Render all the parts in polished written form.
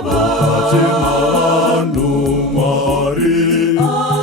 vanu Mwari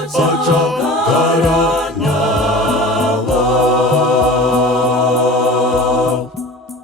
achakaranyava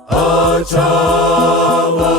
achava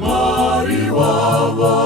Mwari wavo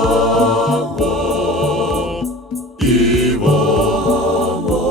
ivovo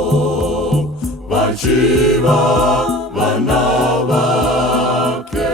vachiva vana vake.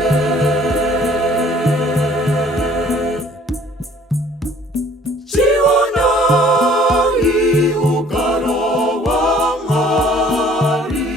Chionai ugaro wa Mwari,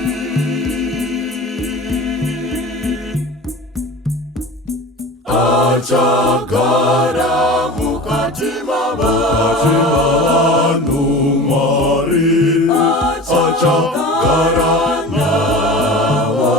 achagara mukati mavanu Mwari achakaranyava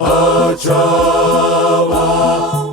achava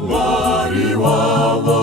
Mwari wavo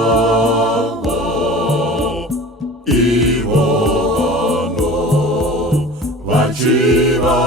ivovo vachiva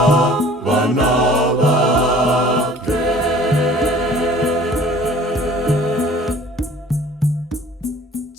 vana vake.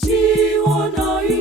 Chionai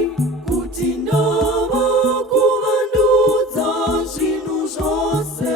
kuti ndava kuvandudza zvinhu zvose,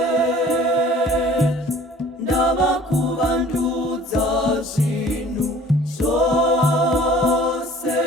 ndava kuvandudza zvinhu zvose,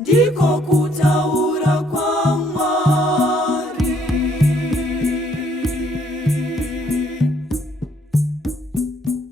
ndiko kutaura kwaMwari.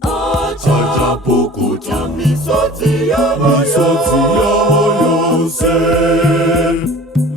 Achapukuta misodzi yavo yose,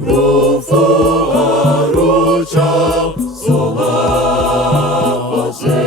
rufu haruchazovapazve,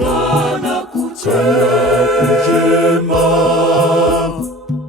kana kuchema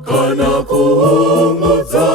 kana kuungudza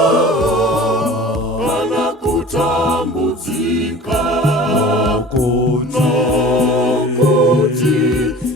kana kutambudzika, nokuti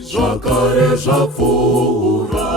zvakare zvapfuura.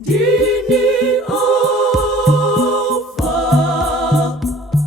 Ndini Alpha,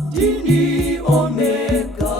ndini Omega,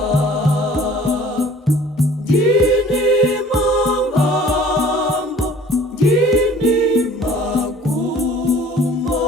ndini mavambo, ndini magumo,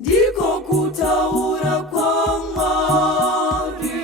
ndiko kutaura kwaMwari.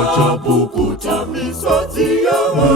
Achapukuta misodzi yavo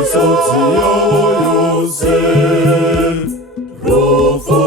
yose, rufu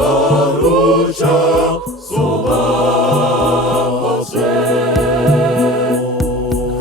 haruchazovapazve,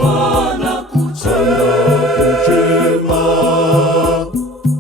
kana kuchema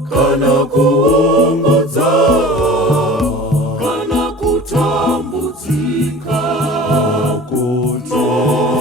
kana kuungudza kana kutambudzika,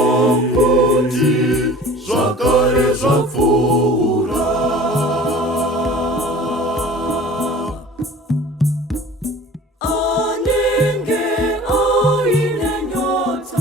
nokuti zvakare zvapfuura. Anenge aine nyota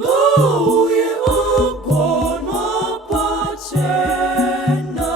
ngauye agonwa pachena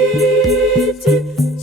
pachisipiti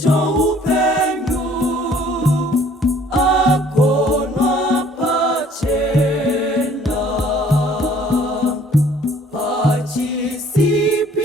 choupenyu, agonwa pachena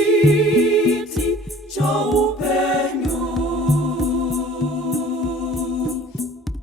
pachisipiti choupenyu,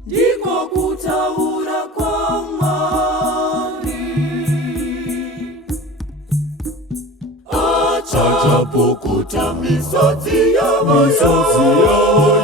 ndiko kutaura kwaMwari. Achapukuta misodzi yavo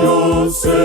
yose,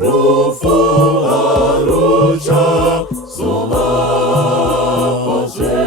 rufu haruchazovapazve,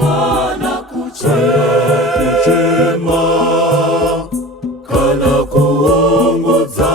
kana kuchema kana kuungudza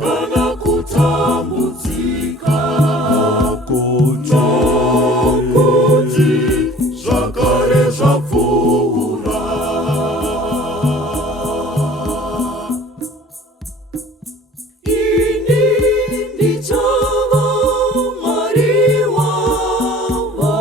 kana kutambudzika, nokuti zvakare zvapfuura. Ini ndichava Mwari wavo,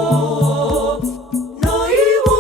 naivo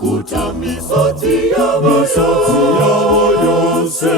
kuta misodzi yavo yose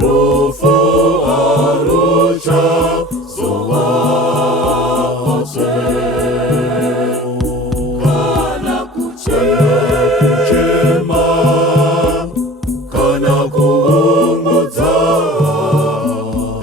rufu haruchazovaozve kana kuchema kana kuungudza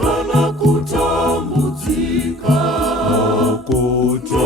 kana kutambudzika kuti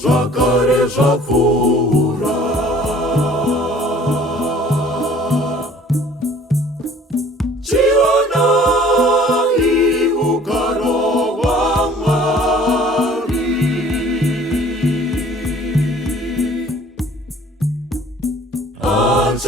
zvakare zvapfuura chionai ugaro hwaMwari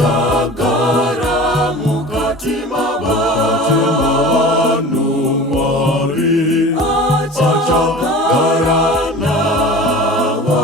achagara mukati mavanhu Mwari achagara navo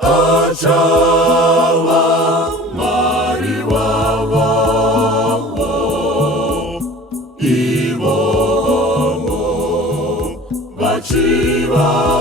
achava Mwari wavo ivo vachiva